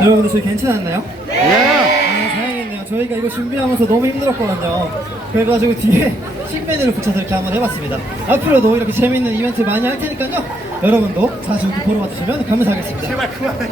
여러분들 저희 괜찮았나요? 네. 다행이네요. 저희가 이거 준비하면서 너무 힘들었거든요. 그래가지고 뒤에 신메뉴를 붙여서 이렇게 한번 해봤습니다. 앞으로도 이렇게 재밌는 이벤트 많이 할 테니까요. 여러분도 자주 이렇게 보러 와주시면 감사하겠습니다. 제발 그만해.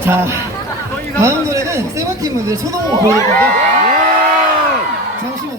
자, 다음 노래는 세븐틴 분들의 소동으로 보여드릴 건데. 잠시만.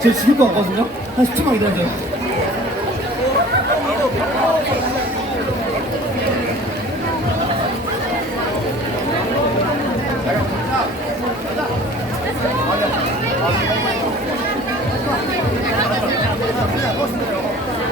저 죽을 것 같거든요? 한 10초만 기다려줘요.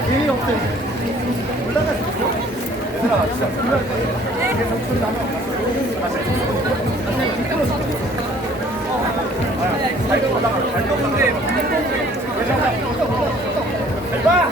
의미 없어요. 올라갈 수 있어? 얘들아, 진짜 불러야 돼. 계속 소리 나면 다시. 잘 떴는데. 잘 봐!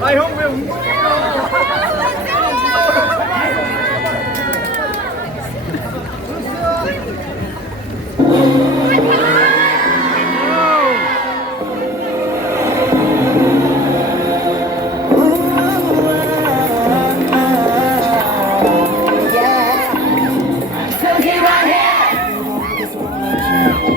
아, 형 왜 운동해요?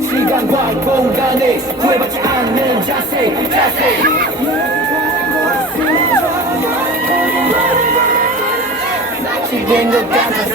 시간과 공간에 구애받지 않는 자세 마치 된 것 같아서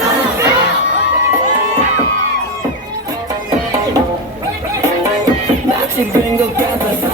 마치 된 것 같아서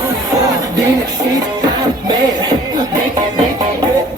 니네 시간 매일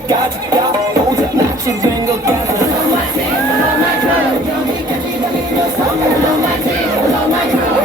끝까지 가보자 마치 된 것 같아서 여기까지 달리면서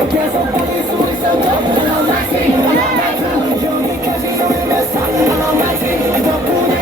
계속 버릴 수 있어도 여기까지 오면서 덕분에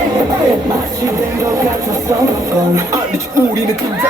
맛이 된 것 같았어 알리지 우리는 팀장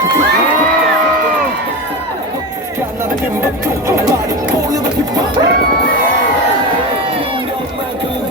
가난한 김밥도 말이 보여도 기뻐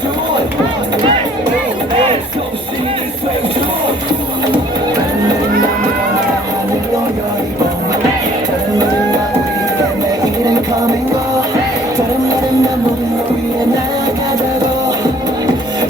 정말 그돈 something strange 다른 날은 나무라 하늘로 열리고 다른 날은 내일은 coming go 다른 날은 난 모든 너 위해 나가자고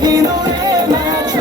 이 노래에 맞춰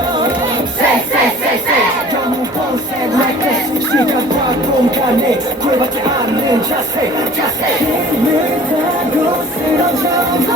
Say 영웅 concept like this 시간과 공간에 구애받지 않는 자세 힘을 타고 쓰러져도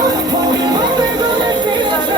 우리 몸을 보내 뛰어줘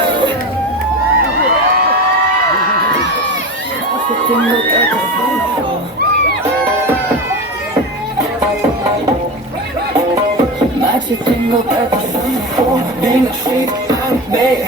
어떻게 못 같았어 마치 된 것 같았어 우리는 시간 매일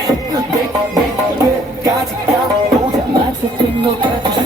끝까지 가보자 마치 된 것 같았어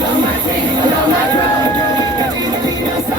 여기까지 들리면서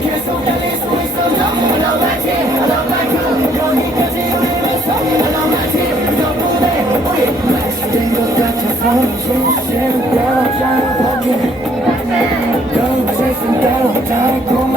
계속 달릴 수 있어도 여기까지 오면서 덕분에 우리 마치 된 것 같아서 진실대로 잘해보게 그런 세상대로 달콤해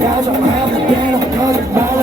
가정하는 대로 거짓말로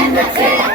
And that's it.